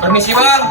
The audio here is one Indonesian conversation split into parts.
Permisi bang.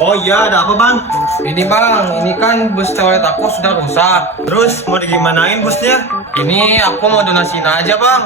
Oh iya, ada apa bang? Ini bang, ini kan bus toilet aku sudah rusak. Terus mau digimanain busnya? Ini aku mau donasiin aja bang.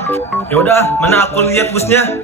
Ya udah, mana aku lihat busnya?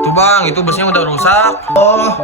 Tuh bang, itu busnya udah rusak. Oh,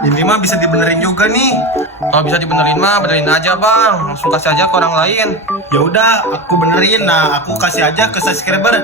ini mah bisa dibenerin juga nih. Kalau bisa dibenerin mah benerin aja bang. Langsung kasih aja ke orang lain. Ya udah, aku benerin. Nah, aku kasih aja ke subscriber.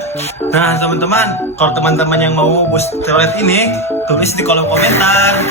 Nah, teman-teman, kalau teman-teman yang mau bus toilet ini, tulis di kolom komentar.